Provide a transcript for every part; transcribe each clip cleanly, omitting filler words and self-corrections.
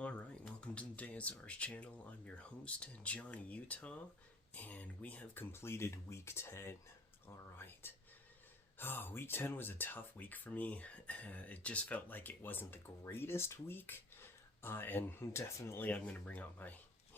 Alright, welcome to the TheDayIsOurz channel. I'm your host, Johnny Utah, and we have completed week 10. Alright. Week 10 was a tough week for me. It just felt like it wasn't the greatest week. And definitely I'm going to bring out my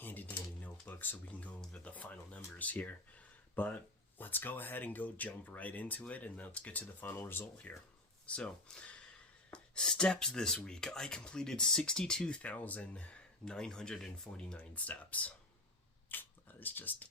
handy dandy notebook so we can go over the final numbers here. But let's go ahead and go jump right into it, and let's get to the final result here. So, steps this week. I completed 62,949 steps. That is just,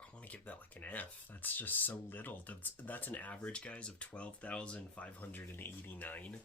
I want to give that like an F. That's just so little. That's an average, guys, of 12,589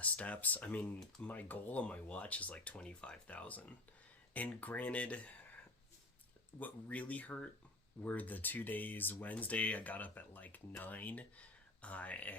steps. I mean, my goal on my watch is like 25,000. And granted, what really hurt were the 2 days. Wednesday, I got up at like 9.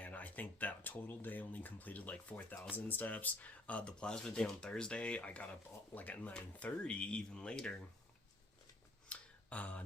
And I think that total day only completed like 4,000 steps. The plasma day on Thursday, I got up like at 9:30, even later.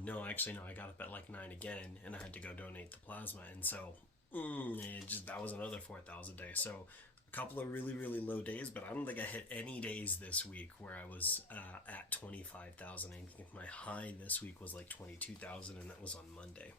No, I got up at like 9 again, and I had to go donate the plasma, and so that was another 4,000 day. So a couple of really, really low days, but I don't think I hit any days this week where I was at 25,000. I think my high this week was like 22,000, and that was on Monday.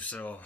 So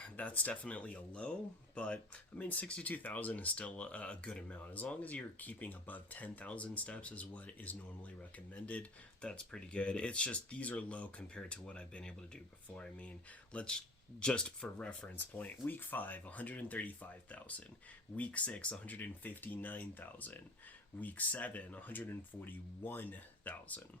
that's definitely a low, but I mean 62,000 is still a good amount. As long as you're keeping above 10,000 steps is what is normally recommended. That's pretty good. It's just these are low compared to what I've been able to do before. I mean, let's just for reference point, week 5, 135,000, week 6, 159,000, week 7, 141,000.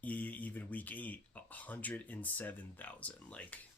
Even week 8, 107,000. Like,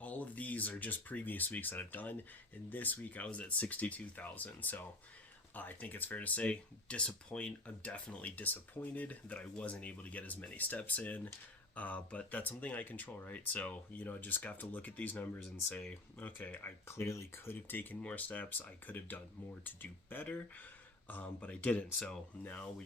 all of these are just previous weeks that I've done, and this week I was at 62,000. So I think it's fair to say I'm definitely disappointed that I wasn't able to get as many steps in, but that's something I control, right? So I just have to look at these numbers and say, okay, I clearly could have taken more steps, I could have done more to do better, but I didn't. So now we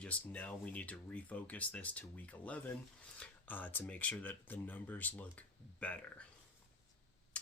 need to refocus this to week 11 to make sure that the numbers look better.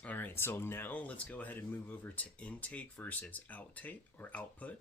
All right, so now let's go ahead and move over to intake versus outtake or output.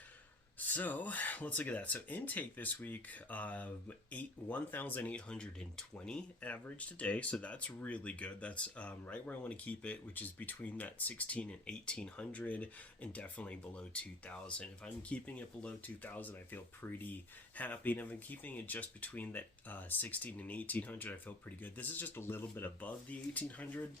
So let's look at that. So intake this week, 1,820 average today. So that's really good. That's right where I want to keep it, which is between that 16 and 1,800 and definitely below 2,000. If I'm keeping it below 2,000, I feel pretty happy. And if I'm keeping it just between that 16 and 1,800, I feel pretty good. This is just a little bit above the 1,800.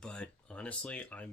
But honestly, I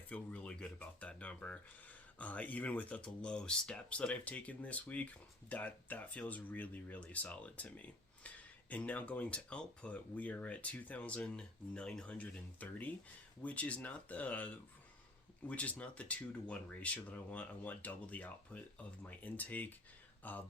feel really good about that number. Even with the low steps that I've taken this week, that feels really, really solid to me. And now going to output, we are at 2,930, which is not the 2-to-1 ratio that I want. I want double the output of my intake.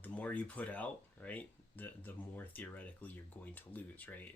The more you put out, right, the more theoretically you're going to lose, right?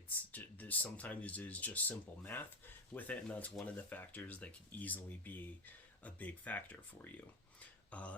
Sometimes it is just simple math with it, and that's one of the factors that could easily be a big factor for you.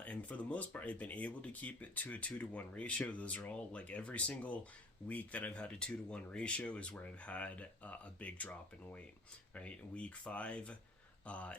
And for the most part, I've been able to keep it to a 2-to-1 ratio. Those are all, like, every single week that I've had a 2-to-1 ratio is where I've had a big drop in weight, right? Week 5,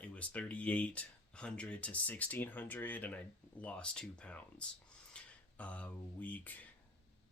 it was 3,800 to 1,600, and I lost 2 pounds. Week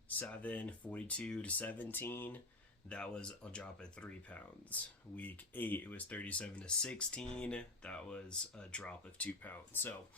7, 42 to 17, that was a drop of 3 pounds. Week 8, it was 37 to 16, that was a drop of 2 pounds. So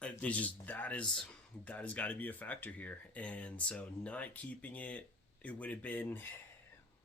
that has got to be a factor here. And so not keeping it would have been,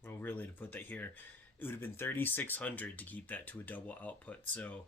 well, really, to put that here, it would have been 3,600 to keep that to a double output. So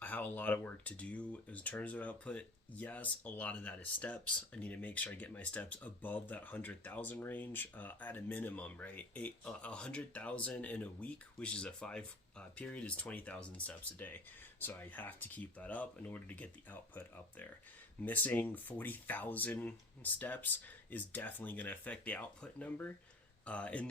I have a lot of work to do in terms of output. Yes, a lot of that is steps. I need to make sure I get my steps above that 100,000 range at a minimum, right? 100,000 in a week, which is a 5 period, is 20,000 steps a day. So I have to keep that up in order to get the output up there. Missing 40,000 steps is definitely going to affect the output number. And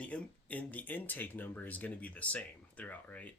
the intake number is going to be the same throughout, right?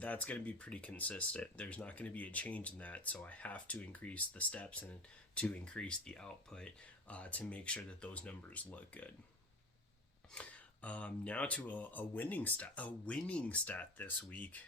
That's going to be pretty consistent. There's not going to be a change in that, so I have to increase the steps and to increase the output to make sure that those numbers look good. Now to a winning stat this week.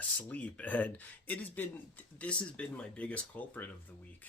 sleep, and this has been my biggest culprit of the week.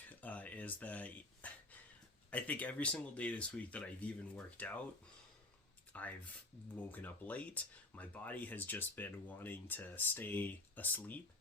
Is that I think every single day this week that I've even worked out, I've woken up late. My body has just been wanting to stay asleep.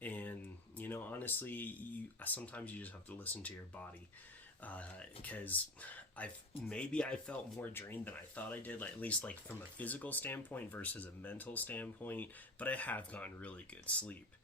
And, honestly, sometimes you just have to listen to your body. Because I felt more drained than I thought I did, at least from a physical standpoint versus a mental standpoint. But I have gotten really good sleep.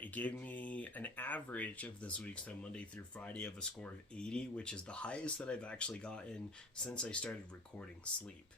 It gave me an average of this week, so Monday through Friday, of a score of 80, which is the highest that I've actually gotten since I started recording sleep.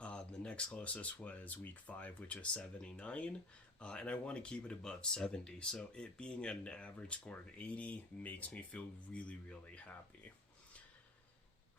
The next closest was week 5, which was 79, and I want to keep it above 70. So it being an average score of 80 makes me feel really, really happy.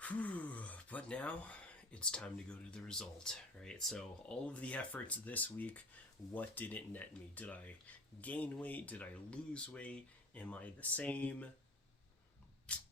Whew. But now it's time to go to the result, right? So all of the efforts this week, what did it net me? Did I gain weight? Did I lose weight? Am I the same?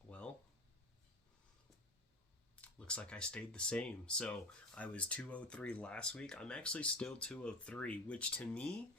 Well, looks like I stayed the same. So I was 203 last week. I'm actually still 203, which to me,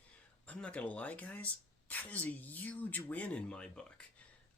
I'm not going to lie, guys, that is a huge win in my book.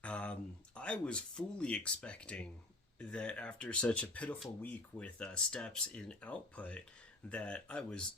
I was fully expecting that after such a pitiful week with steps in output, that I was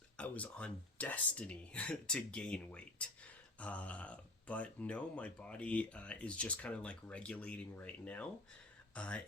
on destiny to gain weight. But no, my body is just kind of regulating right now.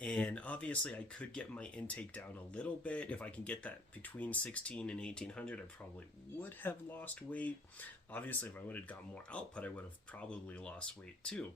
And obviously I could get my intake down a little bit. If I can get that between 16 and 1800, I probably would have lost weight. Obviously, if I would have got more output, I would have probably lost weight too.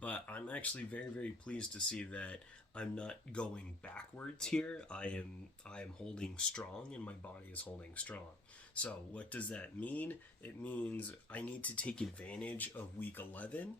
But I'm actually very, very pleased to see that I'm not going backwards here. I am holding strong, and my body is holding strong. So what does that mean? It means I need to take advantage of week 11,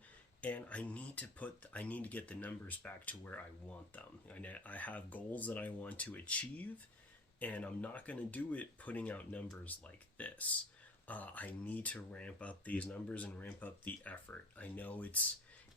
and I need to get the numbers back to where I want them. I have goals that I want to achieve, and I'm not going to do it putting out numbers like this. I need to ramp up these numbers and ramp up the effort. I know it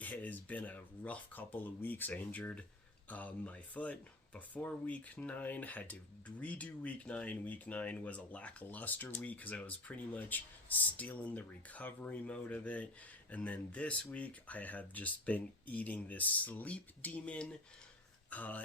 has been a rough couple of weeks. I injured my foot before week 9, had to redo week 9. Week 9 was a lackluster week because I was pretty much still in the recovery mode of it. And then this week I have just been eating this sleep demon,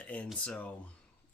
and so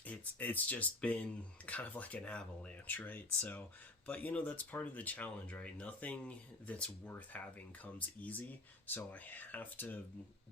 it's just been kind of like an avalanche, right? So, but that's part of the challenge, right? Nothing that's worth having comes easy, so I have to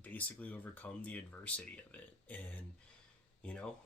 basically overcome the adversity of it. And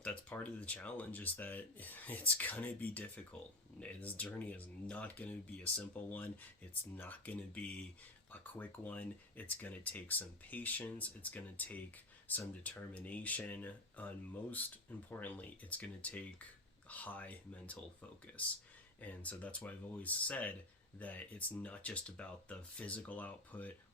that's part of the challenge, is that it's gonna be difficult. This journey is not gonna be a simple one. It's not gonna be a quick one. It's gonna take some patience. It's gonna take some determination, and most importantly, it's gonna take high mental focus. And so that's why I've always said that it's not just about the physical output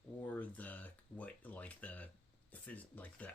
or the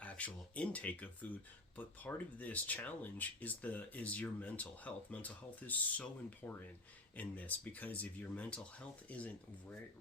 actual intake of food, but part of this challenge is your mental health. Mental health is so important in this, because if your mental health isn't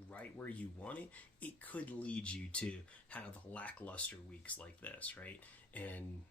right where you want it, it could lead you to have lackluster weeks like this, right? And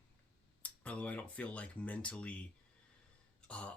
although I don't feel mentally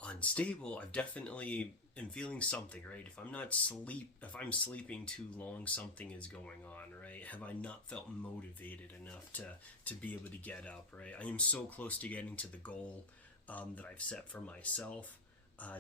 unstable, I've definitely am feeling something, right? If I'm sleeping too long, something is going on, right? Have I not felt motivated enough to be able to get up, right? I am so close to getting to the goal that I've set for myself,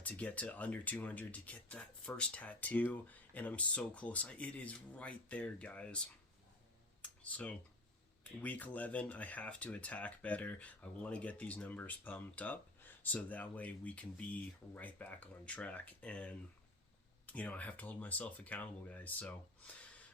to get to under 200, to get that first tattoo, and I'm so close. It is right there, guys. So week 11, I have to attack better. I want to get these numbers pumped up, so that way we can be right back on track. And I have to hold myself accountable, guys. So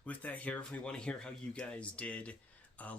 with that here, if we want to hear how you guys did,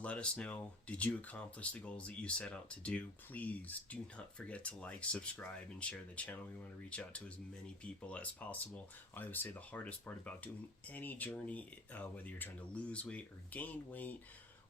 let us know. Did you accomplish the goals that you set out to do? Please do not forget to like, subscribe, and share the channel. We want to reach out to as many people as possible. I always say the hardest part about doing any journey, whether you're trying to lose weight or gain weight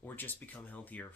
or just become healthier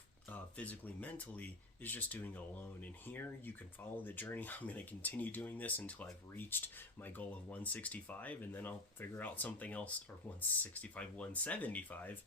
physically, mentally, is just doing it alone. And here you can follow the journey. I'm going to continue doing this until I've reached my goal of 165, and then I'll figure out something else, or 165, 175,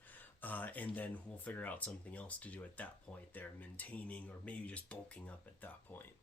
and then we'll figure out something else to do at that point there, maintaining or maybe just bulking up at that point.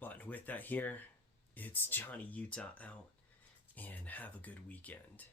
But with that here, it's Johnny Utah out, and have a good weekend.